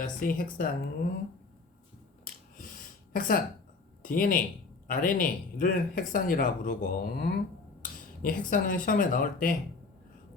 자, C 핵산 DNA, RNA를 핵산이라 부르고 이 핵산은 시험에 나올 때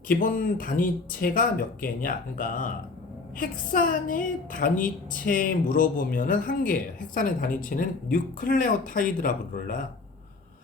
기본 단위체가 몇 개냐? 그러니까 핵산의 단위체 물어보면은 한 개예요. 핵산의 단위체는 뉴클레오타이드라 부르라.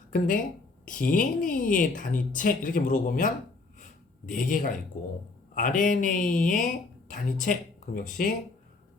근데 DNA의 단위체 이렇게 물어보면 네 개가 있고 RNA의 단위체 그럼 역시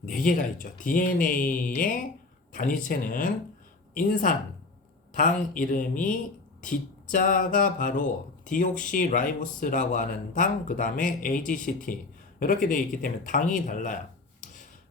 네 개가 있죠. DNA의 단위체는 인산, 당 이름이 D자가 바로 디옥시라이보스라고 하는 당, 그 다음에 AGCT 이렇게 되어 있기 때문에 당이 달라요.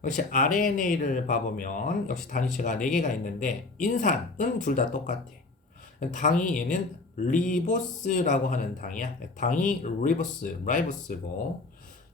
역시 RNA를 봐보면 역시 단위체가 4개가 있는데 인산은 둘 다 똑같아. 당이 얘는 리보스라고 하는 당이야. 당이 라이보스고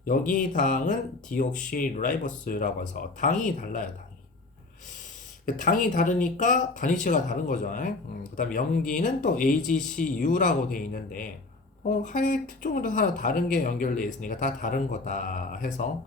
여기 당은 디옥시라이보스라고 해서 당이 달라요. 당이 다르니까 단위체가 다른 거죠. 그 다음에 염기는 또 AGCU라고 되어 있는데 하나의 특종으로 하나 다른 게 연결되어 있으니까 다 다른 거다 해서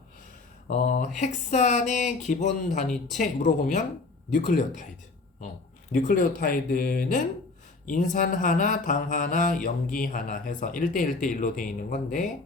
핵산의 기본 단위체 물어보면 뉴클레오타이드. 뉴클레오타이드는 인산 하나, 당 하나, 염기 하나 해서 1대1대1로 되어 있는 건데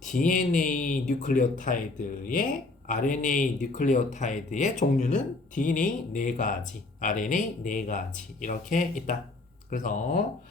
DNA 뉴클레오타이드의 RNA 뉴클레오타이드의 종류는 DNA 4가지, RNA 4가지 이렇게 있다. 그래서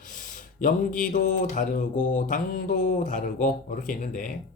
염기도 다르고 당도 다르고 이렇게 있는데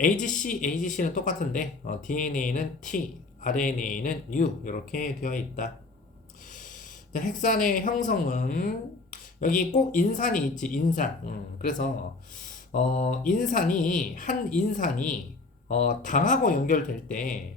AGC는 똑같은데 DNA는 T, RNA는 U 이렇게 되어 있다. 핵산의 형성은 여기 꼭 인산이 있지. 인산. 그래서 한 인산이 당하고 연결될 때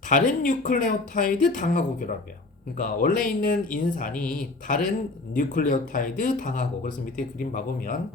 다른 뉴클레오타이드 당하고 결합해요. 그러니까 원래 있는 인산이 다른 뉴클레오타이드 당하고 그래서 밑에 그림 봐보면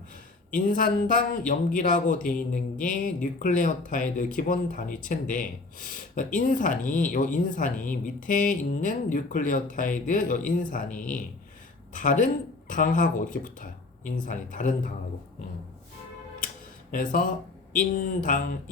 인산당 염기라고 되어 있는 게 뉴클레오타이드 기본 단위체인데 인산이 밑에 있는 뉴클레오타이드 요 인산이 다른 당하고 이렇게 붙어요. 인산이 다른 당하고. 그래서 인당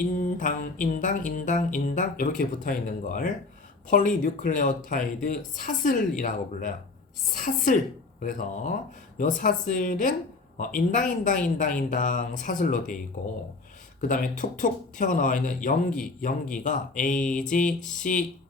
이렇게 붙어 있는 걸 폴리뉴클레오타이드 사슬이라고 불러요. 사슬. 그래서 이 사슬은 인당 사슬로 되어 있고 그 다음에 툭툭 튀어나와 있는 염기가 AGCT로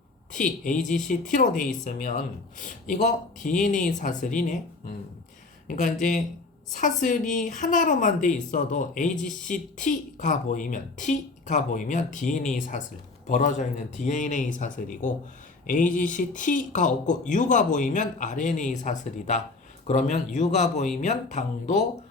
되어 있으면 이거 DNA 사슬이네. 그러니까 이제 사슬이 하나로만 돼 있어도 AGCT가 보이면 DNA 사슬 벌어져 있는 DNA 사슬이고 AGCT가 없고 U가 보이면 RNA 사슬이다. 그러면 U가 보이면 당도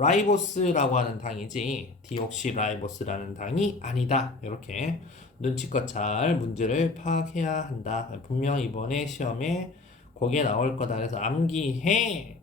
라이보스라고 하는 당이지 디옥시라이보스라는 당이 아니다. 이렇게 눈치껏 잘 문제를 파악해야 한다. 분명 이번에 시험에 그게 나올 거다. 그래서 암기해.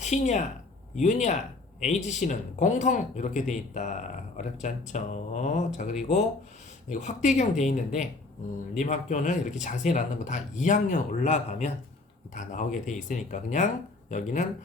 T냐, U냐, AGC는 공통 이렇게 돼 있다. 어렵지 않죠? 자 그리고 이거 확대경 돼 있는데 님 학교는 이렇게 자세히 나눈 거 다 2학년 올라가면 다 나오게 돼 있으니까 그냥 여기는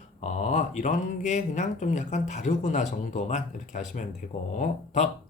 이런 게 그냥 좀 약간 다르구나 정도만 이렇게 하시면 되고 다음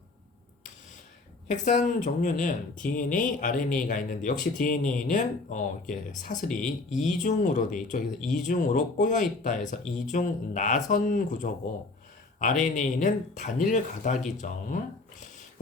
핵산 종류는 DNA, RNA가 있는데 역시 DNA는 이렇게 사슬이 이중으로 돼 있죠. 그래서 이중으로 꼬여 있다 해서 이중 나선 구조고 RNA는 단일 가닥이죠.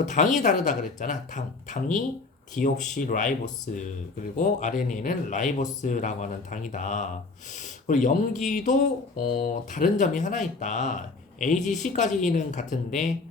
당이 다르다 그랬잖아. 당이 디옥시라이보스 그리고 RNA는 라이보스라고 하는 당이다. 그리고 염기도 다른 점이 하나 있다. AGC까지는 같은데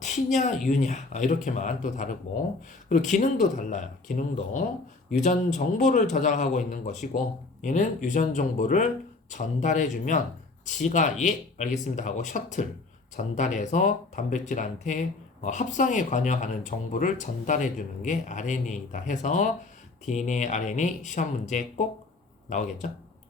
T냐 U냐 이렇게만 또 다르고 그리고 기능도 달라요. 기능도 유전 정보를 저장하고 있는 것이고 얘는 유전 정보를 전달해주면 지가 예 알겠습니다 하고 셔틀 전달해서 단백질한테 합성에 관여하는 정보를 전달해주는 게 RNA이다 해서 DNA, RNA 시험 문제 꼭 나오겠죠?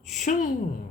슝!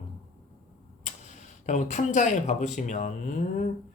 자, 그럼 탐자에 봐보시면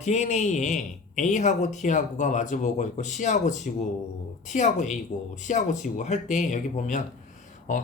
DNA에 A하고 T하고가 마주보고 있고 C하고 G고 T하고 A고 C하고 G고 할 때 여기 보면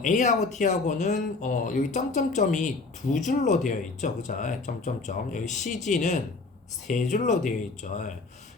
A하고 T하고는 여기 점점점이 두 줄로 되어 있죠. 그죠? 점점점. 여기 CG는 세 줄로 되어 있죠.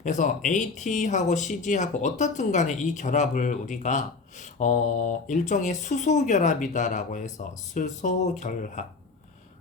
그래서 AT하고 CG하고 어떻든 간에 이 결합을 우리가 일종의 수소결합이다라고 해서 수소결합.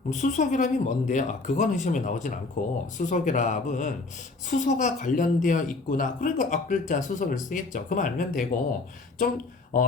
그럼 수소결합이 뭔데요? 그거는 시험에 나오진 않고 수소결합은 수소가 관련되어 있구나. 그러니까 앞글자 수소를 쓰겠죠. 그만 알면 되고 좀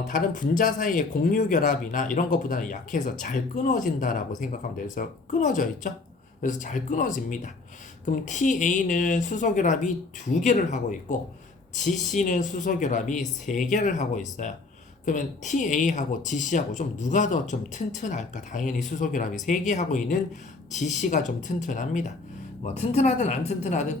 다른 분자 사이의 공유결합이나 이런 것보다는 약해서 잘 끊어진다라고 생각하면 돼요. 그래서 끊어져 있죠. 그래서 잘 끊어집니다. 그럼 TA는 수소결합이 2개를 하고 있고 GC는 수소결합이 3개를 하고 있어요. 그러면 TA하고 GC하고 좀 누가 더 좀 튼튼할까? 당연히 수소결합이 3개 하고 있는 GC가 좀 튼튼합니다. 뭐 튼튼하든 안 튼튼하든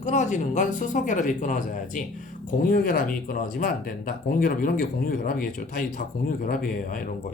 끊어지는 건 수소결합이 끊어져야지 공유결합이 끊어지면 안 된다. 공유결합 이런 게 공유결합이겠죠. 다 공유결합이에요. 이런 거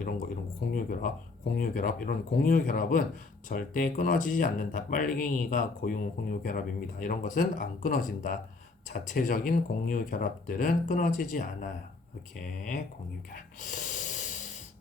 공유결합 이런 공유결합은 절대 끊어지지 않는다. 빨갱이가 고유 공유결합입니다. 이런 것은 안 끊어진다. 자체적인 공유결합들은 끊어지지 않아요. 이렇게 공유결합.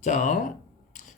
자,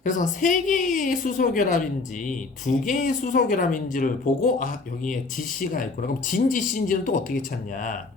그래서 3개의 수소결합인지 2개의 수소결합인지를 보고 여기에 GC가 있구나. 그럼 진GC인지는 또 어떻게 찾냐?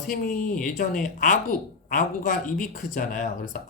쌤이 예전에 아구가 입이 크잖아요. 그래서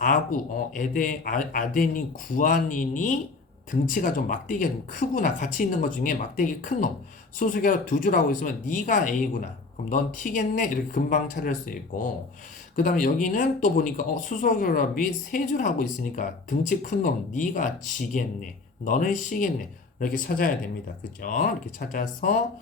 아데닌, 구아닌이 등치가 좀 막대기가 좀 크구나. 같이 있는 것 중에 막대기 큰 놈. 수소결합 2주라고 있으면 네가 A구나. 그럼 넌 T겠네? 이렇게 금방 찾을 수 있고. 그 다음에 여기는 또 보니까 수소결합이 3줄 하고 있으니까 등치 큰 놈 네가 G겠네. 너는 C겠네. 이렇게 찾아야 됩니다. 그죠? 이렇게 찾아서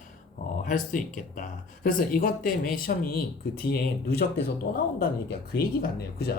할 수 있겠다. 그래서 이것 때문에 시험이 그 뒤에 누적돼서 또 나온다는 얘기가 그 얘기 같네요. 그죠?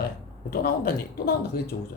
또 나온다는 얘기, 또 나온다 그랬죠. 그죠?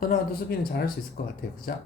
또 나와도 수비는 잘할 수 있을 것 같아요. 그죠?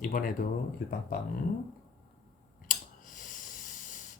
이번에도 일빵빵.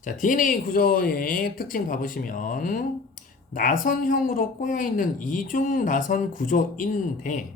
자, DNA 구조의 특징 봐보시면 나선형으로 꼬여있는 이중 나선 구조인데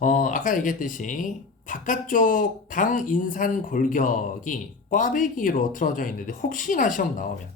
아까 얘기했듯이 바깥쪽 당 인산 골격이 꽈배기로 틀어져 있는데 혹시나 시험 나오면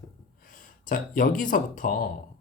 자 여기서부터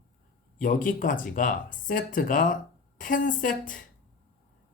여기까지가 세트가 10세트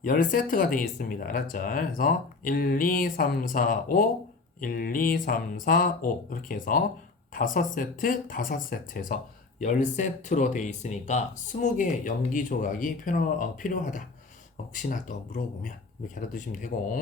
10세트가 되어 있습니다. 알았죠? 그래서 1, 2, 3, 4, 5 1, 2, 3, 4, 5 이렇게 해서 5세트 5세트에서 10세트로 되어 있으니까 20개의 염기 조각이 필요하다. 혹시나 또 물어보면 이렇게 알아두시면 되고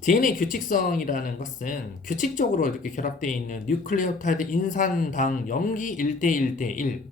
DNA 규칙성이라는 것은 규칙적으로 이렇게 결합되어 있는 뉴클레오타이드 인산당 염기 1대1대1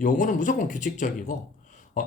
요거는 무조건 규칙적이고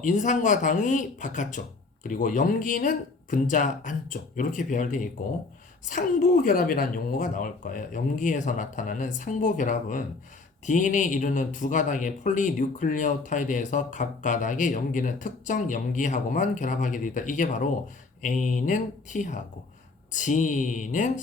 인산과 당이 바깥쪽 그리고 염기는 분자 안쪽 이렇게 배열되어 있고 상보결합이라는 용어가 나올 거예요. 염기에서 나타나는 상보결합은 DNA 이루는 2가닥의 폴리뉴클레오타이드에서 각 가닥의 염기는 특정 염기하고만 결합하게 되어 있다. 이게 바로 A는 T하고 G는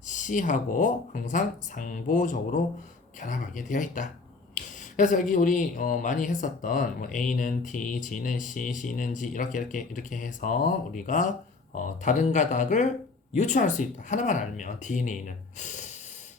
C하고 항상 상보적으로 결합하게 되어 있다. 그래서 여기 우리 많이 했었던 뭐 A는 T, G는 C, C는 G 이렇게 해서 우리가 다른 가닥을 유추할 수 있다. 하나만 알면 DNA는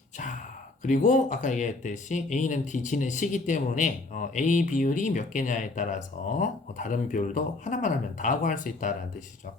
자 그리고 아까 얘기했듯이 A는 T, G는 C이기 때문에 A 비율이 몇 개냐에 따라서 다른 비율도 하나만 알면 다 하고 할 수 있다라는 뜻이죠.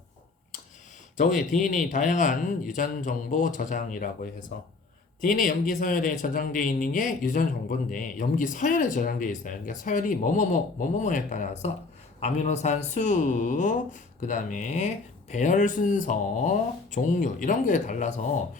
저기 DNA 다양한 유전 정보 저장이라고 해서 DNA 염기 서열에 저장되어 있는 게 유전 정보인데 염기 서열에 저장되어 있어요. 그러니까 서열이 뭐뭐뭐에 따라서 아미노산 수, 그 다음에 배열 순서, 종류 이런 게 달라서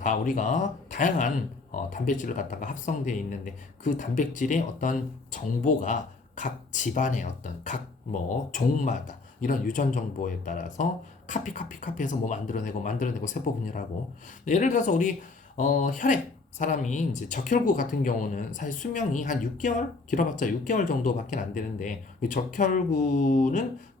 다 우리가 다양한 단백질을 갖다가 합성되어 있는데 그 단백질의 어떤 정보가 각 집안의 어떤 각 뭐 종마다 이런 유전 정보에 따라서 카피해서 뭐 만들어내고 세포 분열하고 예를 들어서 우리 혈액 사람이 이제 적혈구 같은 경우는 사실 수명이 한 6개월 길어봤자 6개월 정도밖에 안 되는데 적혈구는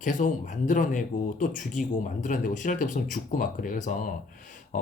계속 만들어내고 또 죽이고 만들어내고 싫을 때 없으면 죽고 막 그래. 그래서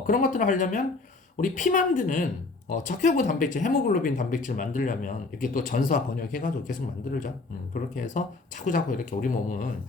그런 것들을 하려면 우리 피 만드는 적혈구 단백질, 헤모글로빈 단백질 만들려면 이렇게 또 전사 번역해가지고 계속 만들죠. 그렇게 해서 자꾸 이렇게 우리 몸은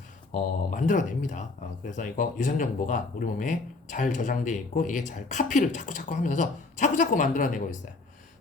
만들어냅니다. 그래서 이거 유전 정보가 우리 몸에 잘 저장되어 있고 이게 잘 카피를 자꾸 하면서 자꾸 만들어내고 있어요.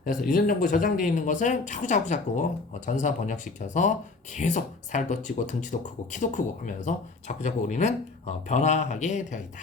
그래서 유전 정보 저장되어 있는 것을 자꾸 전사 번역시켜서 계속 살도 찌고 등치도 크고 키도 크고 하면서 자꾸 우리는 변화하게 되어 있다.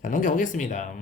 자, 넘겨보겠습니다.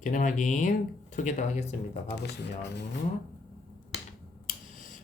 개념 확인. 투게더 하겠습니다. 봐보시면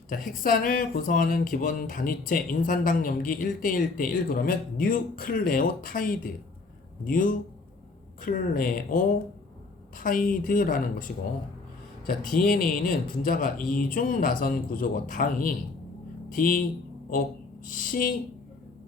자, 핵산을 구성하는 기본 단위체 인산당 염기 1대1대1 그러면 뉴클레오타이드 뉴클레오타이드라는 것이고, 자, DNA는 분자가 이중 나선 구조고 당이 디옥시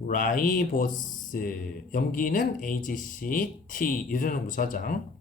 라이보스, 염기는 AGCT 이르는 부사장,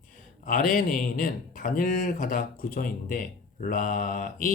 RNA는 단일 가닥 구조인데 라이보스,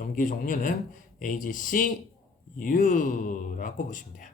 염기 종류는 AGCU라고 보시면 돼요.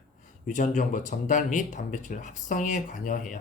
유전 정보 전달 및 단백질 합성에 관여해요.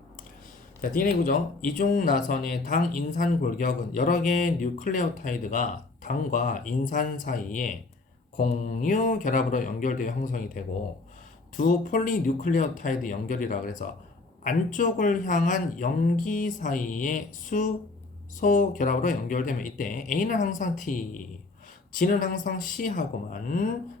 자, DNA 구조. 이중 나선의 당 인산 골격은 여러 개의 뉴클레오타이드가 당과 인산 사이에 공유 결합으로 연결되어 형성이 되고, 두 폴리뉴클레오타이드 연결이라 그래서 안쪽을 향한 염기 사이에 수소 결합으로 연결되면 이때 A는 항상 T, G는 항상 C하고만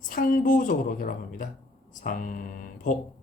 상보적으로 결합합니다. 상보.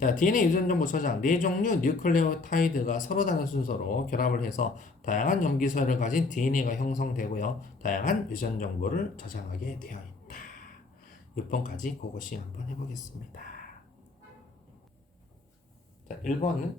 자, DNA 유전 정보 저장. 네 종류 뉴클레오타이드가 서로 다른 순서로 결합을 해서 다양한 염기서열을 가진 DNA가 형성되고요. 다양한 유전 정보를 저장하게 되어 있다. 6번까지 그것이 한번 해보겠습니다. 자, 1번은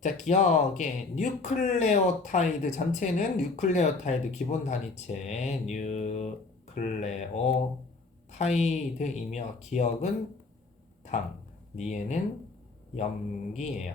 자, 기억에 뉴클레오타이드 전체는 뉴클레오타이드 기본 단위체 뉴클레오타이드이며 기억은 당, 니에는 염기예요.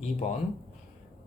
2번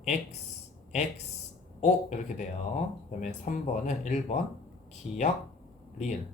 XXO 이렇게 돼요. 그 다음에 3번은 1번 기억 리을,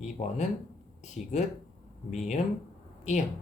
2번은 디귿 미음 이음,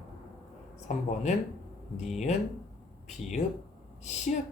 3번은 니은 비읍 시읍,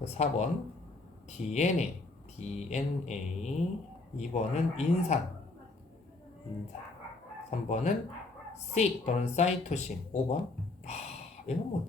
4번 DNA 2번은 인산 3번은 C 또는 사이토신, 5번. 이거 뭐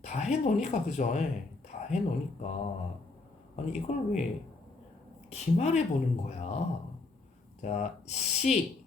다 해놓으니까 그죠? 예, 다 해놓으니까 아니 이걸 왜 기말해 보는 거야? 자, C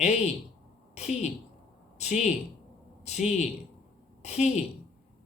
A T G G T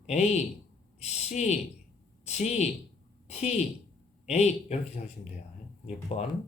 A C G T A 이렇게 적으시면 돼요. 6번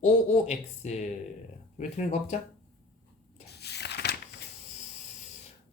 OOX 왜 틀린 거 없죠?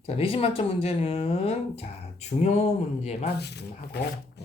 자, 내신 만점 문제는 자, 중요 문제만 하고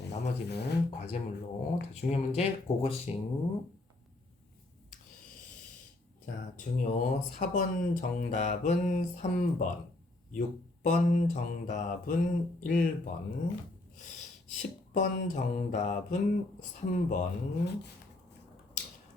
나머지는 과제물로. 자, 중요 문제 고고싱. 자, 중요 4번 정답은 3번, 6번 정답은 1번, 10번 정답은 3번,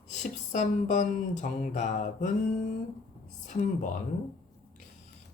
13번 정답은 3번,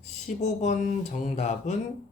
15번 정답은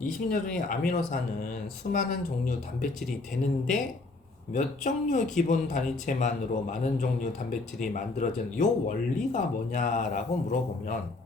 20년 중에 아미노산은 수많은 종류 단백질이 되는데 몇 종류 기본 단위체만으로 많은 종류 단백질이 만들어지는 요 원리가 뭐냐라고 물어보면,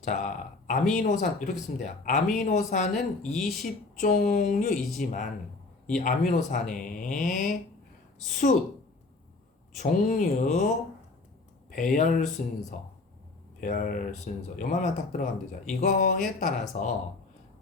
자, 아미노산 이렇게 쓰면 돼요. 아미노산은 20종류이지만 이 아미노산의 수, 종류, 배열 순서 요 말만 딱 들어가면 되죠. 이거에 따라서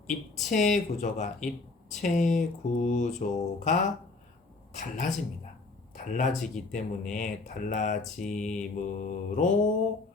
입체 구조가 달라집니다. 달라지기 때문에 달라짐으로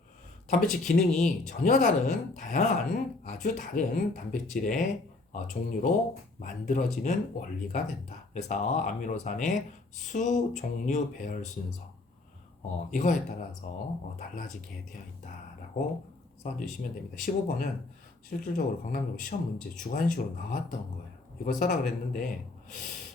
단백질 기능이 전혀 다른 다양한 아주 다른 단백질의 종류로 만들어지는 원리가 된다. 그래서 아미노산의 수, 종류, 배열 순서 이거에 따라서 달라지게 되어 있다라고 써주시면 됩니다. 15번은 실질적으로 강남역 시험 문제 주관식으로 나왔던 거예요. 이걸 써라 그랬는데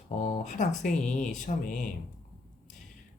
한 학생이 시험에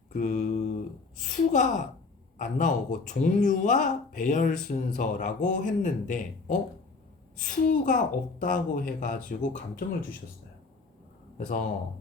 그 수가 안 나오고 종류와 배열 순서라고 했는데 수가 없다고 해가지고 감점을 주셨어요. 그래서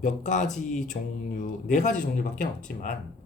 몇 가지 종류, 4가지 종류밖에 없지만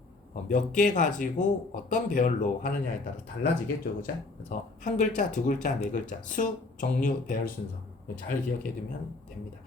몇 개 가지고 어떤 배열로 하느냐에 따라 달라지겠죠, 그죠? 그래서 한 글자, 두 글자, 네 글자, 수, 종류, 배열 순서 잘 기억해 두면 됩니다.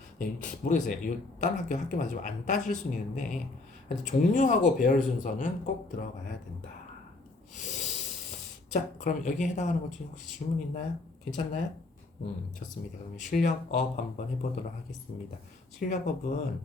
모르겠어요. 다른 학교 맞으면 안 따질 수는 있는데 종류하고 배열 순서는 꼭 들어가야 된다. 자, 그럼 여기에 해당하는 것 중에 혹시 질문 있나요? 괜찮나요? 좋습니다. 그럼 실력업 한번 해보도록 하겠습니다. 실력업은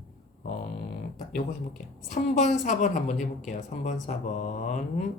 딱 요거 해볼게요. 3번, 4번 한번 해볼게요. 3번, 4번.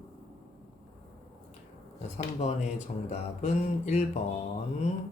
3번의 정답은 1번.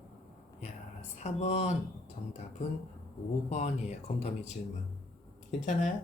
야, 4번 정답은 5번이에요. 검토미 질문. 괜찮아요?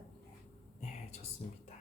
네, 좋습니다.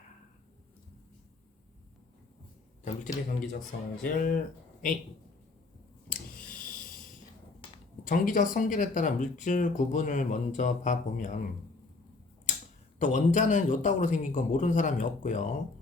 자, 물질의 전기적 성질 A. 전기적 성질에 따라 물질 구분을 먼저 봐보면 또 원자는 요따구로 생긴 건 모르는 사람이 없고요.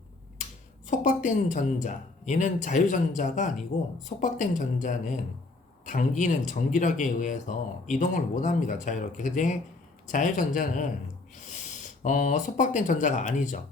속박된 전자, 얘는 자유전자가 아니고 속박된 전자는 당기는 전기력에 의해서 이동을 못합니다. 자유롭게. 근데 자유전자는 속박된 전자가 아니죠.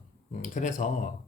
그래서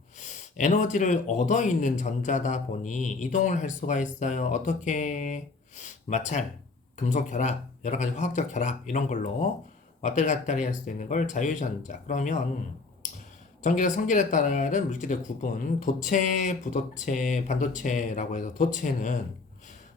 에너지를 얻어 있는 전자다 보니 이동을 할 수가 있어요. 어떻게? 마찰, 금속 결합, 여러 가지 화학적 결합 이런 걸로 왔다리 갔다리 할 수 있는 걸 자유전자. 그러면 전기적 성질에 따른 물질의 구분, 도체, 부도체, 반도체라고 해서 도체는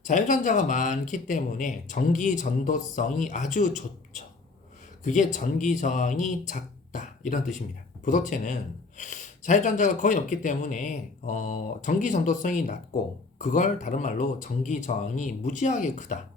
자유전자가 많기 때문에 전기 전도성이 아주 좋죠. 그게 전기 저항이 작다 이런 뜻입니다. 부도체는 자유전자가 거의 없기 때문에 전기 전도성이 낮고 그걸 다른 말로 전기 저항이 무지하게 크다.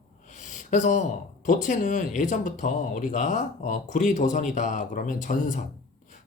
그래서 도체는 예전부터 우리가 구리도선이다 그러면 전선,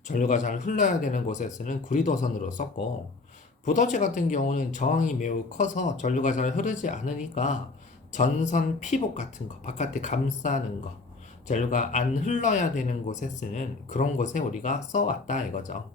전류가 잘 흘러야 되는 곳에 쓰는 구리도선으로 썼고, 부도체 같은 경우는 저항이 매우 커서 전류가 잘 흐르지 않으니까 전선 피복 같은 거, 바깥에 감싸는 거, 전류가 안 흘러야 되는 곳에 쓰는 그런 곳에 우리가 써왔다 이거죠.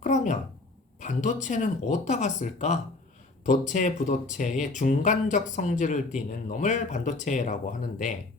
그러면 반도체는 어디다가 쓸까? 도체, 부도체의 중간적 성질을 띠는 놈을 반도체라고 하는데,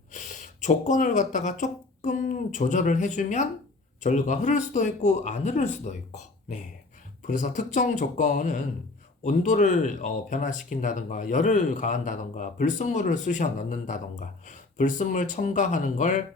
조건을 갖다가 조금 조절을 해주면 전류가 흐를 수도 있고 안 흐를 수도 있고, 네. 그래서 특정 조건은 온도를 변화시킨다던가 열을 가한다던가 불순물을 쑤셔 넣는다던가 불순물 첨가하는 걸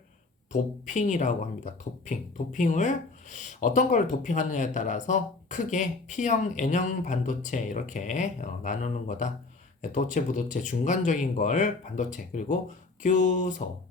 도핑이라고 합니다. 도핑을 어떤 걸 도핑하느냐에 따라서 크게 P형, N형 반도체 이렇게 나누는 거다. 도체, 부도체 중간적인 걸 반도체, 그리고 규소,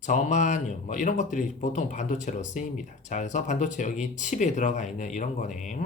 저마뇽 뭐 이런 것들이 보통 반도체로 쓰입니다. 자, 그래서 반도체 여기 칩에 들어가 있는 이런 거네.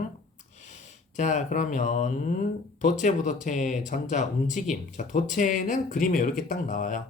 자, 그러면 도체, 부도체, 전자 움직임. 자, 도체는 그림에 이렇게 딱 나와요.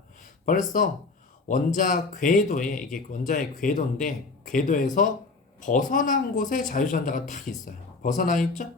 벌써 원자 궤도에, 이게 원자의 궤도인데 궤도에서 벗어난 곳에 자유전자가 딱 있어요. 벗어나 있죠?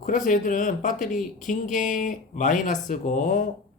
그래서 얘들은 배터리 긴 게 마이너스고,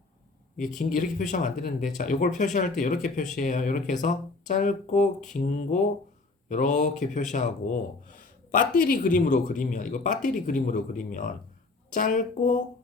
이게 긴 게 이렇게 표시하면 안 되는데, 자, 요걸 표시할 때 이렇게 표시해요. 이렇게 해서 짧고 긴고 이렇게 표시하고, 배터리 그림으로 그리면, 이거 배터리 그림으로 그리면 짧고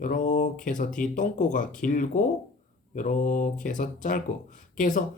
이렇게 해서 뒤 똥꼬가 길고 이렇게 해서 짧고, 그래서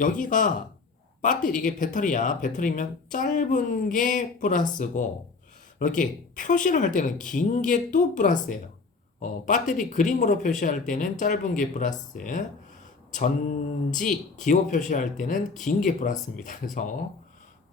여기가 배터리, 이게 배터리야. 배터리면 짧은 게 플러스고, 이렇게 표시를 할 때는 긴 게 또 플러스예요. 배터리 그림으로 표시할 때는 짧은 게 플러스, 전지 기호 표시할 때는 긴 게 플러스입니다. 그래서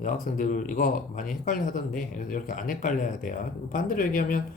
여학생들 이거 많이 헷갈려 하던데 이렇게 안 헷갈려야 돼요. 반대로 얘기하면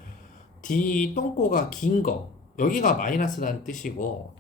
D 똥꼬가 긴 거, 여기가 마이너스라는 뜻이고,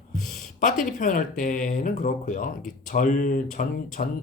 배터리 표현할 때는 그렇고요. 이게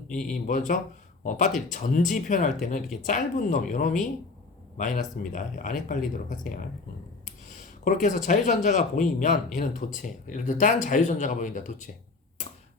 이 뭐죠? 배터리 전지 표현할 때는 이렇게 짧은 놈, 요 놈이 마이너스입니다. 안 헷갈리도록 하세요. 그렇게 해서 자유전자가 보이면 얘는 도체. 일단 자유전자가 보인다, 도체.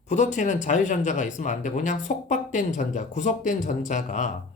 부도체는 자유전자가 있으면 안 되고 그냥 속박된 전자, 구속된 전자가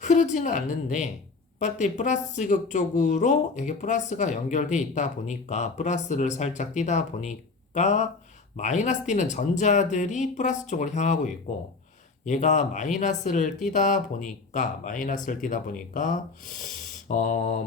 흐르지는 않는데 배터리 플러스 극 쪽으로 여기 플러스가 연결돼 있다 보니까, 플러스를 살짝 띄다 보니까 마이너스 띄는 전자들이 플러스 쪽으로 향하고 있고, 얘가 마이너스를 띄다 보니까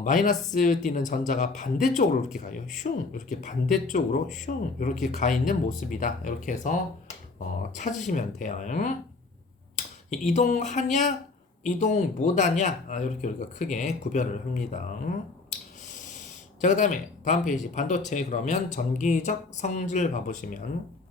마이너스 띄는 전자가 반대쪽으로 이렇게 가요. 슝, 이렇게 반대쪽으로 슝, 이렇게 가 있는 모습이다. 이렇게 해서 찾으시면 돼요. 이동하냐, 이동 못하냐, 이렇게 우리가 크게 구별을 합니다. 자, 그 다음에 다음 페이지 반도체. 그러면 전기적 성질 봐보시면,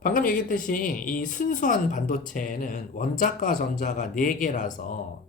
방금 얘기했듯이 이 순수한 반도체는 원자과 전자가 4개라서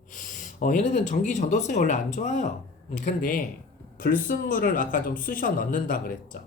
얘네들은 전기 전도성이 원래 안 좋아요. 근데 불순물을 아까 좀 쑤셔 넣는다 그랬죠.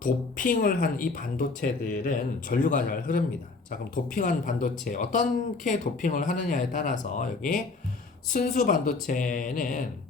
도핑을 한 이 반도체들은 전류가 잘 흐릅니다. 자, 그럼 도핑한 반도체 어떻게 도핑을 하느냐에 따라서 여기 순수 반도체는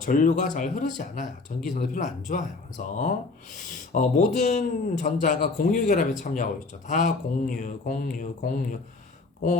전류가 잘 흐르지 않아요. 전기선도 별로 안 좋아요. 그래서 모든 전자가 공유 결합에 참여하고 있죠. 다 공유.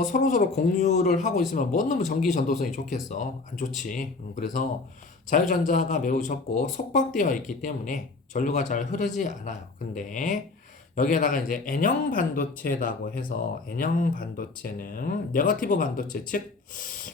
서로 공유를 하고 있으면 뭐 너무 전기 전도성이 좋겠어. 안 좋지. 그래서 자유전자가 매우 적고 속박되어 있기 때문에 전류가 잘 흐르지 않아요. 근데 여기에다가 이제 N형 반도체라고 해서 N형 반도체는 네거티브 반도체, 즉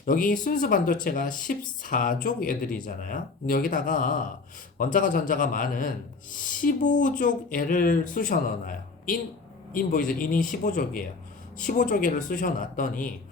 여기 순수 반도체가 14족 애들이잖아요. 근데 여기다가 원자가 전자가 많은 15족 애를 쑤셔 넣어놔요. 인 보이죠? 인이 15족이에요. 15조개를 쑤셔 놨더니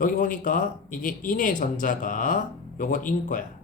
여기 보니까 이게 인의 전자가 요거 인 거야.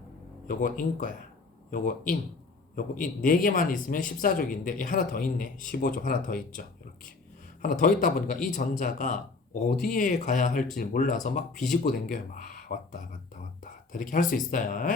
요거 인 거야. 요거 인. 요거 인. 4개만 있으면 14족인데 하나 더 있네. 15족 하나 더 있죠. 이렇게. 하나 더 있다 보니까 이 전자가 어디에 가야 할지 몰라서 막 비집고 댕겨요. 막 왔다 갔다 이렇게 할 수 있어요.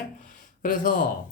그래서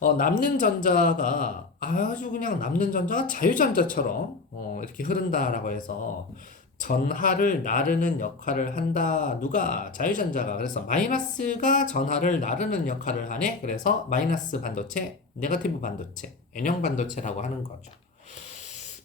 남는 전자가 아주 그냥 남는 전자가 자유전자처럼 이렇게 흐른다라고 해서 전하를 나르는 역할을 한다. 누가? 자유전자가. 그래서 마이너스가 전하를 나르는 역할을 하네. 그래서 마이너스 반도체, 네거티브 반도체, N형 반도체라고 하는 거죠.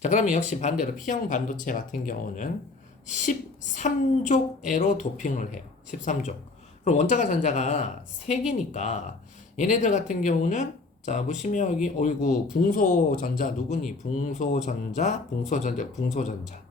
자, 그러면 역시 반대로 P형 반도체 같은 경우는 13족애로 도핑을 해요. 13족. 그럼 원자가 전자가 3개니까 얘네들 같은 경우는 자, 보시면 여기 어이구 붕소전자 누구니? 붕소전자. 붕소전자.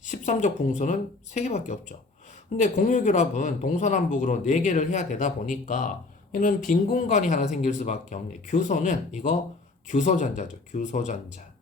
13족 붕소는 3개밖에 없죠. 근데 공유결합은 동서남북으로 4개를 해야 되다 보니까 얘는 빈 공간이 하나 생길 수밖에 없네. 규소는 이거 규소전자죠. 규소전자.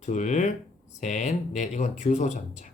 둘, 셋, 넷. 이건 규소전자.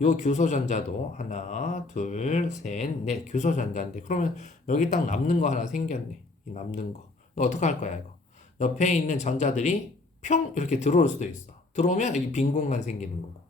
요 규소전자도 하나, 둘, 셋, 넷. 규소전자인데 그러면 여기 딱 남는 거 하나 생겼네. 이 남는 거. 이거 어떡할 거야, 이거? 옆에 있는 전자들이 평 이렇게 들어올 수도 있어. 들어오면 여기 빈 공간 생기는 거고.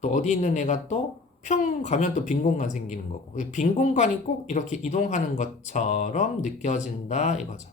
또 어디 있는 애가 또 평 가면 또 빈 공간 생기는 거고. 빈 공간이 꼭 이렇게 이동하는 것처럼 느껴진다 이거죠.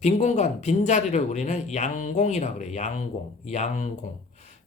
빈 공간, 빈 자리를 우리는 양공이라 그래. 양공.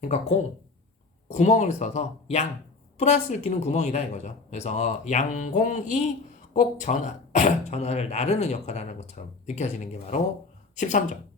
그러니까 구멍을 써서 플러스를 끼는 구멍이다 이거죠. 그래서 양공이 꼭 전하를 나르는 역할을 하는 것처럼 느껴지는 게 바로 13족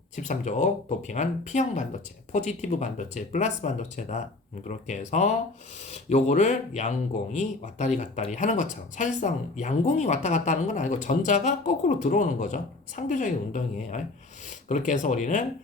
도핑한 P형 반도체, 포지티브 반도체, 플러스 반도체다. 그렇게 해서 요거를 양공이 왔다리 갔다리 하는 것처럼 사실상 양공이 왔다 갔다 하는 건 아니고 전자가 거꾸로 들어오는 거죠. 상대적인 운동이에요. 그렇게 해서 우리는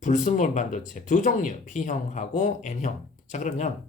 불순물 반도체 두 종류, P형하고 N형. 자, 그러면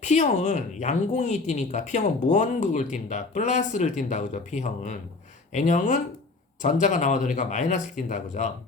P형은 양공이 뛰니까 P형은 무언극을 띈다. 플러스를 띈다. 그죠? P형은. N형은 전자가 나와도니까 마이너스를 띈다. 그죠?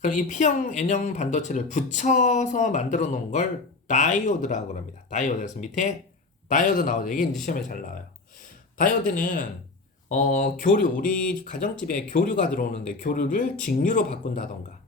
그럼 이 P형 N형 반도체를 붙여서 만들어 놓은 걸 다이오드라고 합니다. 다이오드에서 밑에 다이오드 나오죠. 이게 이제 시험에 잘 나와요. 다이오드는 교류, 우리 가정집에 교류가 들어오는데 교류를 직류로 바꾼다던가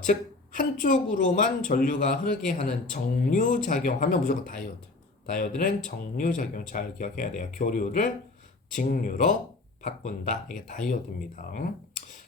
즉 한쪽으로만 전류가 흐르게 하는 정류작용 하면 무조건 다이오드. 다이오드는 정류작용 잘 기억해야 돼요. 교류를 직류로 바꾼다. 이게 다이오드입니다.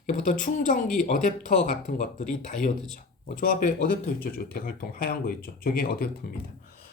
이게 보통 충전기 어댑터 같은 것들이 다이오드죠. 저 앞에 어댑터 있죠. 저 대갈통 하얀 거 있죠. 저게 어댑터입니다.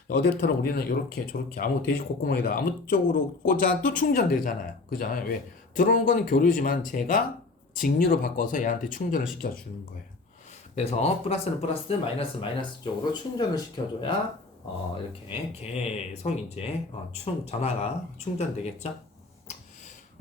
어댑터는 우리는 이렇게 저렇게 아무 돼지 콧구멍에다 아무 쪽으로 꽂아도 충전되잖아요. 그죠? 왜? 들어오는 거는 교류지만 제가 직류로 바꿔서 얘한테 충전을 시켜주는 거예요. 그래서 플러스는 플러스, 마이너스 쪽으로 충전을 시켜줘야 이렇게 계속 이제 전화가 충전되겠죠.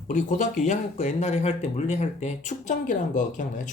우리 고등학교 2학년 거 옛날에 할 때 물리 할 때 축전기라는 거 기억나요?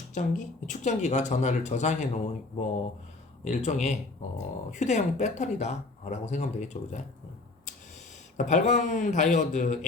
축전기가 전화를 저장해 놓은 뭐 일종의 휴대용 배터리다라고 생각하면 되겠죠, 그죠? 발광 다이오드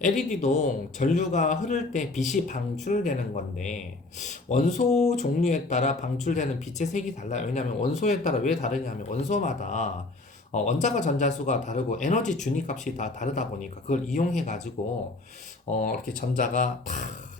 LED도 전류가 흐를 때 빛이 방출되는 건데 원소 종류에 따라 방출되는 빛의 색이 달라요. 왜냐하면 원소에 따라 왜 다르냐면 원소마다 원자과 전자수가 다르고 에너지 준위값이 다 다르다 보니까 그걸 이용해 가지고 이렇게 전자가 탁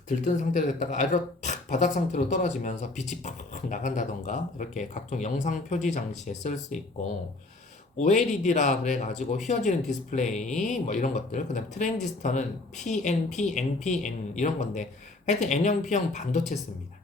들뜬 상태로 됐다가 아래로 탁 바닥 상태로 떨어지면서 빛이 팍 나간다던가 이렇게 각종 영상 표지 장치에 쓸 수 있고 OLED라 그래가지고 휘어지는 디스플레이 뭐 이런 것들 그다음 트랜지스터는 PNP, NPN 이런 건데 하여튼 N형, P형 반도체 씁니다.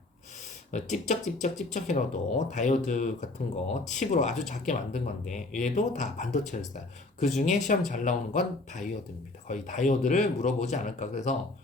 찝쩍찝쩍찝쩍이라도 다이오드 같은 거 칩으로 아주 작게 만든 건데 얘도 다 반도체를 써요. 그 중에 시험 잘 나오는 건 다이오드입니다. 거의 다이오드를 물어보지 않을까. 그래서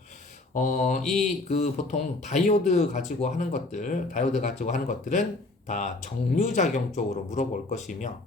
이 그 보통 다이오드 가지고 하는 것들은 다 정류작용 쪽으로 물어볼 것이며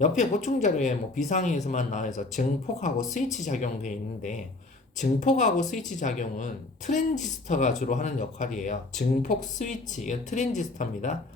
옆에 보충 자료에 뭐 비상에서만 나와서 증폭하고 스위치 작용돼 있는데 증폭하고 스위치 작용은 트랜지스터가 주로 하는 역할이에요. 증폭 스위치 이건 트랜지스터입니다.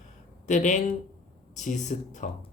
트랜지스터.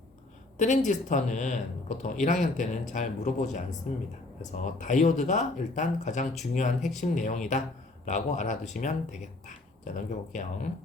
트랜지스터는 보통 1학년 때는 잘 물어보지 않습니다. 그래서 다이오드가 일단 가장 중요한 핵심 내용이다 라고 알아두시면 되겠다. 자, 넘겨볼게요.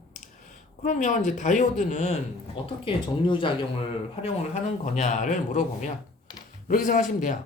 그러면 이제 다이오드는 어떻게 정류작용을 활용을 하는 거냐를 물어보면 이렇게 생각하시면 돼요.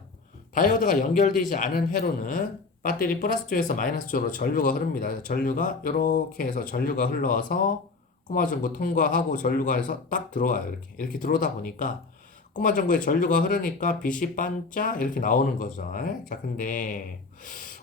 다이오드가 연결되지 않은 회로는 배터리 플러스 쪽에서 마이너스 쪽으로 전류가 흐릅니다. 그래서 전류가 이렇게 해서 전류가 흘러서 꼬마전구 통과하고 전류가 해서 딱 들어와요. 이렇게 들어오다 보니까 꼬마전구에 전류가 흐르니까 빛이 반짝 이렇게 나오는 거죠. 자, 근데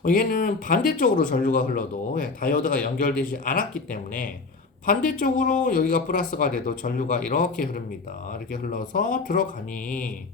얘는 반대쪽으로 전류가 흘러도 다이오드가 연결되지 않았기 때문에 반대쪽으로 여기가 플러스가 돼도 전류가 이렇게 흐릅니다. 이렇게 흘러서 들어가니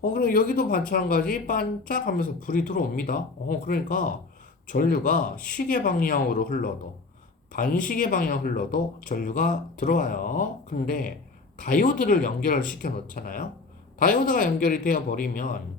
그럼 여기도 마찬가지 반짝하면서 불이 들어옵니다. 그러니까 전류가 시계 방향으로 흘러도 반시계 방향 흘러도 전류가 들어와요. 근데 다이오드를 연결을 시켜 놓잖아요. 다이오드가 연결이 되어 버리면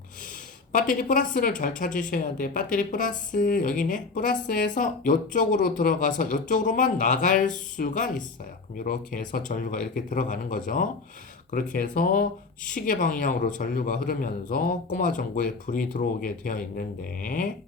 배터리 플러스를 잘 찾으셔야 돼. 배터리 플러스 여기네. 플러스에서 이쪽으로 들어가서 이쪽으로만 나갈 수가 있어요. 그럼 이렇게 해서 전류가 이렇게 들어가는 거죠. 그렇게 해서 시계 방향으로 전류가 흐르면서 꼬마 전구에 불이 들어오게 되어 있는데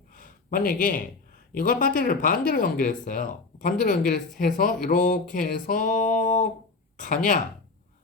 만약에 이걸 배터리를 반대로 연결했어요. 반대로 연결해서 이렇게 해서 가냐?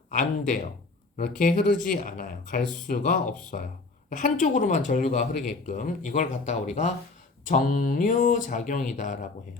안 돼요. 이렇게 흐르지 않아요. 갈 수가 없어요. 한쪽으로만 전류가 흐르게끔 이걸 갖다가 우리가 정류작용이다라고 해요.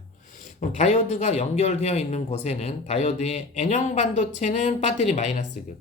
그럼 다이오드가 연결되어 있는 곳에는 다이오드의 N형 반도체는 배터리 마이너스극,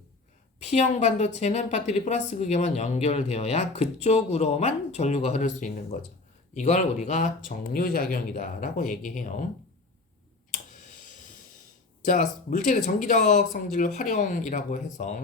P형 반도체는 배터리 플러스극에만 연결되어야 그쪽으로만 전류가 흐를 수 있는 거죠. 이걸 우리가 정류작용이다라고 얘기해요. 자, 물질의 전기적 성질 활용이라고 해서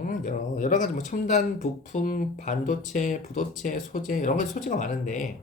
여러 가지 뭐 첨단 부품, 반도체, 부도체, 소재 여러 가지 소재가 많은데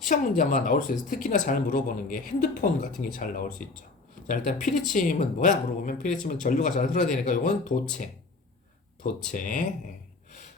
시험 문제 아마 나올 수 있어요. 특히나 잘 물어보는 게 핸드폰 같은 게 잘 나올 수 있죠. 자, 일단 피리침은 뭐야 물어보면 피리침은 전류가 잘 흘러야 되니까 이건 도체. 예.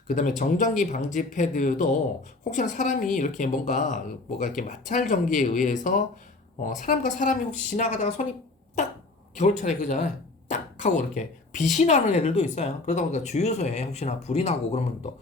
그 다음에 정전기 방지 패드도 혹시나 사람이 이렇게 뭐가 이렇게 마찰 전기에 의해서 사람과 사람이 혹시 지나가다가 손이 딱 겨울철에 그잖아요. 딱 하고 이렇게 빛이 나는 애들도 있어요. 그러다 보니까 주유소에 혹시나 불이 나고 그러면 또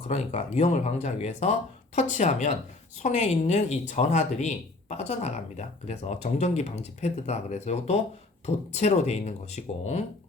그러니까 위험을 방지하기 위해서 터치하면 손에 있는 이 전하들이 빠져나갑니다. 그래서 정전기 방지 패드다. 그래서 이것도 도체로 되어 있는 것이고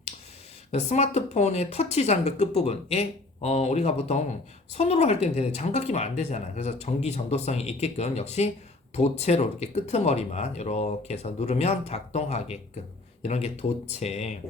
스마트폰의 터치 장갑 끝부분에 우리가 보통 손으로 할 때는 되게 장갑 끼면 안 되잖아요. 그래서 전기 전도성이 있게끔 역시 도체로 이렇게 끄트머리만 이렇게 해서 누르면 작동하게끔 이런 게 도체.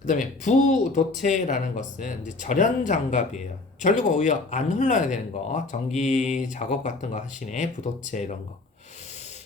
그 다음에 부도체라는 것은 이제 절연 장갑이에요. 전류가 오히려 안 흘러야 되는 거. 전기 작업 같은 거 하시네. 부도체 이런 거.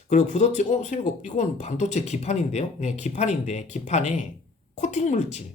그리고 부도체, 선생님, 이건 반도체 기판인데요? 네, 기판인데, 기판에 코팅 물질.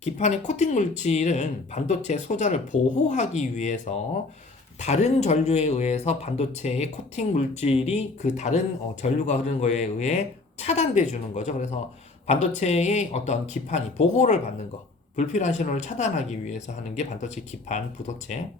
기판의 코팅 물질은 반도체 소자를 보호하기 위해서 다른 전류에 의해서 반도체의 코팅 물질이 그 다른 전류가 흐르는 거에 의해 차단돼 주는 거죠. 그래서 반도체의 어떤 기판이 보호를 받는 거, 불필요한 신호를 차단하기 위해서 하는 게 반도체 기판, 부도체.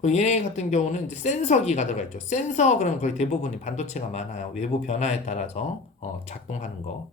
그리고 얘네 같은 경우는 이제 센서기가 들어가 있죠. 센서 그러면 거의 대부분이 반도체가 많아요. 외부 변화에 따라서 작동하는 거.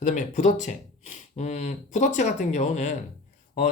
그 다음에 부도체. 부도체 같은 경우는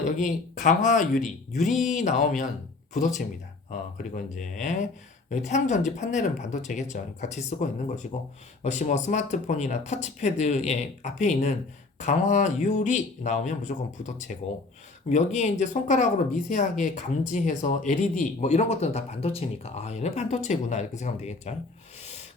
여기 강화 유리 나오면 부도체입니다. 그리고 이제 여기 태양전지 판넬은 반도체겠죠. 같이 쓰고 있는 것이고 역시 뭐 스마트폰이나 터치패드에 앞에 있는 강화 유리 나오면 무조건 부도체고 여기에 이제 손가락으로 미세하게 감지해서 LED 뭐 이런 것들은 다 반도체니까 얘는 반도체구나 이렇게 생각하면 되겠죠.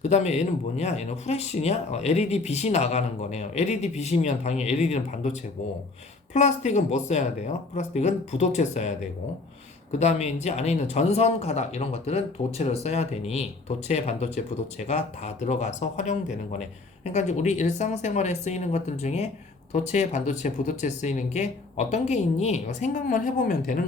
그 다음에 얘는 뭐냐? 얘는 후레쉬냐? LED 빛이 나가는 거네요. LED 빛이면 당연히 LED는 반도체고 플라스틱은 뭐 써야 돼요? 플라스틱은 부도체 써야 되고 그 그 다음에 이제 안에 있는 전선 가닥 이런 것들은 도체를 써야 되니 도체, 반도체, 부도체가 다 들어가서 활용되는 거네. 그러니까 이제 우리 일상생활에 쓰이는 것들 중에 도체, 반도체, 부도체 쓰이는 게 어떤 게 있니? 이거 생각만 해보면 되는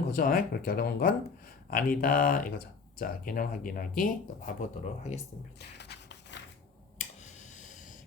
거죠. 그렇게 어려운 건 아니다 이거죠. 자, 개념 확인하기 또 봐보도록 하겠습니다.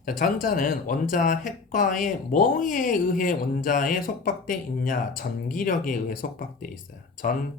자, 전자는 원자 핵과에 뭐에 의해 원자에 속박돼 있냐? 전기력에 의해 속박돼 있어요. 전기력.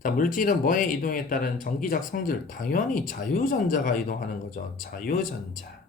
자, 물질은 뭐의 이동에 따른 전기적 성질? 당연히 자유전자가 이동하는 거죠. 자유전자.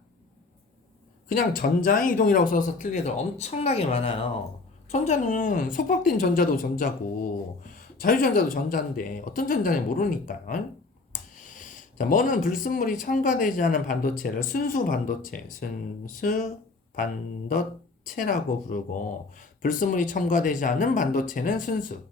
그냥 전자의 이동이라고 써서 틀린 애들 엄청나게 많아요. 전자는 속박된 전자도 전자고 자유전자도 전자인데 어떤 전자인지 모르니까. 자, 뭐는 불순물이 첨가되지 않은 반도체를 순수 반도체라고 부르고 불순물이 첨가되지 않은 반도체는 순수.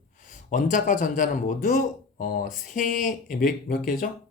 원자과 전자는 모두 몇 개죠?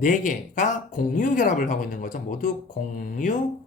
네 개가 공유 결합을 하고 있는 거죠. 모두 공유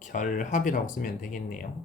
결합이라고 쓰면 되겠네요.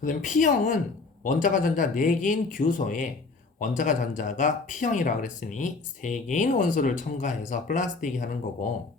그다음 P형은 원자과 전자 4개인 규소에 원자가 전자가 P형이라 그랬으니 3개인 원소를 첨가해서 플라스틱이 하는 거고,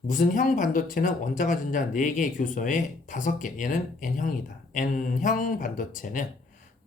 무슨 형 반도체는 원자가 전자 4개 규소에 5개, 얘는 N형이다. N형 반도체는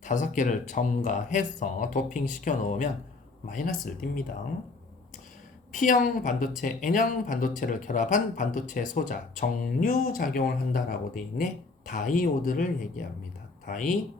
5개를 첨가해서 도핑 시켜 놓으면 마이너스를 띱니다. P형 반도체, N형 반도체를 결합한 반도체 소자, 정류작용을 한다라고 되어 있네. 다이오드를 얘기합니다. 다이오드.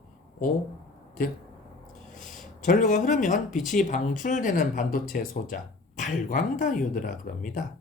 전류가 흐르면 빛이 방출되는 반도체 소자, 발광다이오드라 그럽니다.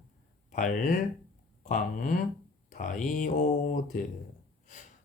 발광다이오드.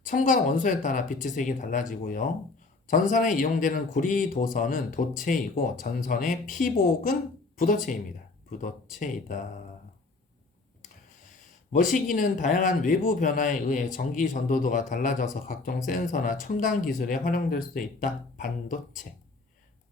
첨가한 원소에 따라 빛의 색이 달라지고요. 전선에 이용되는 구리도선은 도체이고 전선의 피복은 부도체입니다. 부도체이다. 머시기는 다양한 외부 변화에 의해 전기 전도도가 달라져서 각종 센서나 첨단 기술에 활용될 수 있다. 반도체.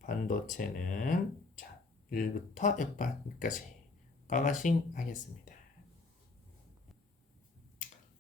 반도체는 자, 1부터 역반까지 까마싱 하겠습니다.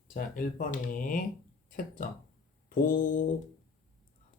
자, 1번이 채점 도,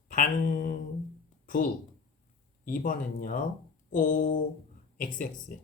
반, 부. 2번은요 O, XX.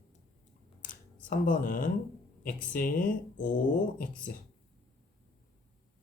3번은 X, O, X.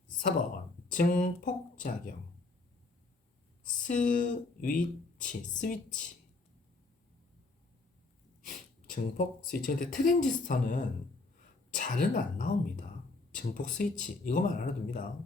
4번 증폭작용. 스위치. 증폭 스위치인데 트랜지스터는 잘은 안 나옵니다. 증폭 스위치 이거만 알아도 됩니다.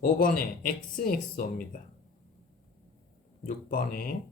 5번에 XXO입니다. 6번에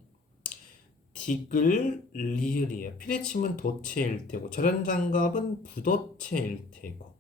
디글 리을이에요. 피레침은 도체일 테고 절연장갑은 부도체일 테고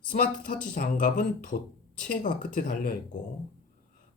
스마트 터치 장갑은 도체가 끝에 달려있고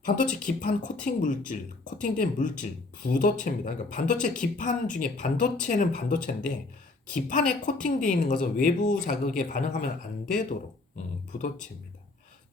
반도체 기판 코팅된 물질 부도체입니다. 그러니까 반도체 기판 중에 반도체는 반도체인데 기판에 코팅되어 있는 것은 외부 자극에 반응하면 안 되도록 부도체입니다.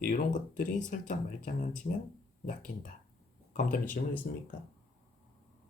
이런 것들이 살짝 말장난 치면 낚인다. 감독님 질문 있습니까?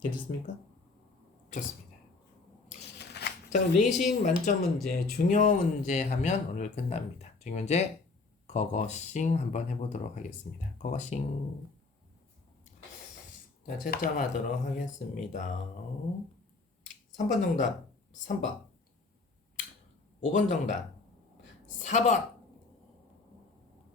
괜찮습니까? 좋습니다. 자, 내신 만점 문제, 중요 문제 하면 오늘 끝납니다. 중요 문제 거거싱 한번 해보도록 하겠습니다. 거거싱. 자, 채점하도록 하겠습니다. 3번 정답 3번, 5번 정답 4번,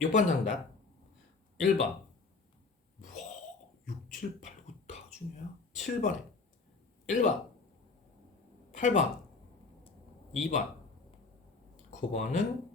6번 정답 1번. 6, 7, 8, 9 다 중요야? 7번에 1번, 8번, 2번, 9번은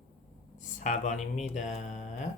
4번입니다.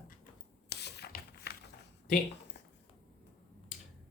D.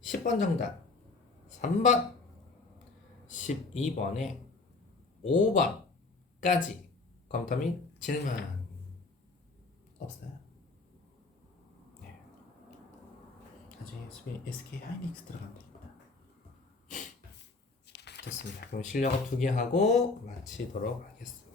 10번 정답 3번, 12번에 5번까지 검토 및 질문 없어요? 네. 나중에 SK 하이닉스 들어가면 됩니다. 좋습니다. 그럼 실력업 2개 하고 마치도록 하겠습니다.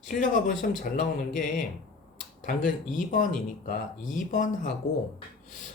실력업은 시험 잘 나오는 게 당근 2번이니까 2번하고,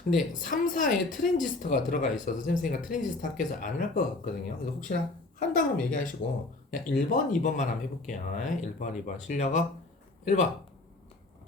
근데 3, 4에 트랜지스터가 들어가 있어서 선생님이 트랜지스터 학교에서 안 할 것 같거든요. 그래서 혹시나 한다 그러면 얘기하시고 그냥 1번, 2번만 한번 해볼게요. 1번, 2번 실력업 1번,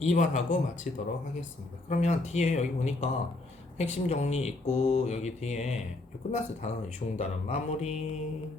2번 하고 마치도록 하겠습니다. 그러면 뒤에 여기 보니까 핵심 정리 있고 여기 뒤에 끝났어요. 단어는 중단은 마무리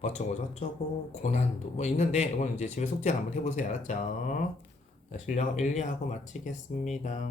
어쩌고 저쩌고 고난도 뭐 있는데 이건 이제 집에 숙제를 한번 해보세요. 알았죠? 자, 실력 1, 2하고 마치겠습니다.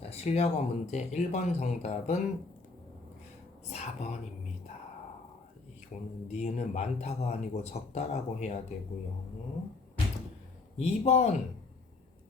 자, 실력어 문제 1번 정답은 4번입니다. 이거는 니은은 많다가 아니고 적다라고 해야 되고요. 2번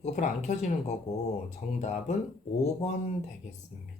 이거 별로 안 켜지는 거고 정답은 5번 되겠습니다.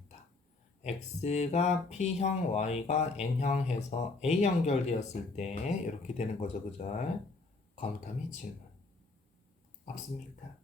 x가 p형, y가 n형 해서 a 연결되었을 때 이렇게 되는 거죠, 그죠? 검토 및 질문 없습니까?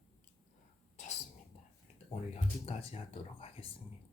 좋습니다. 오늘 여기까지 하도록 하겠습니다.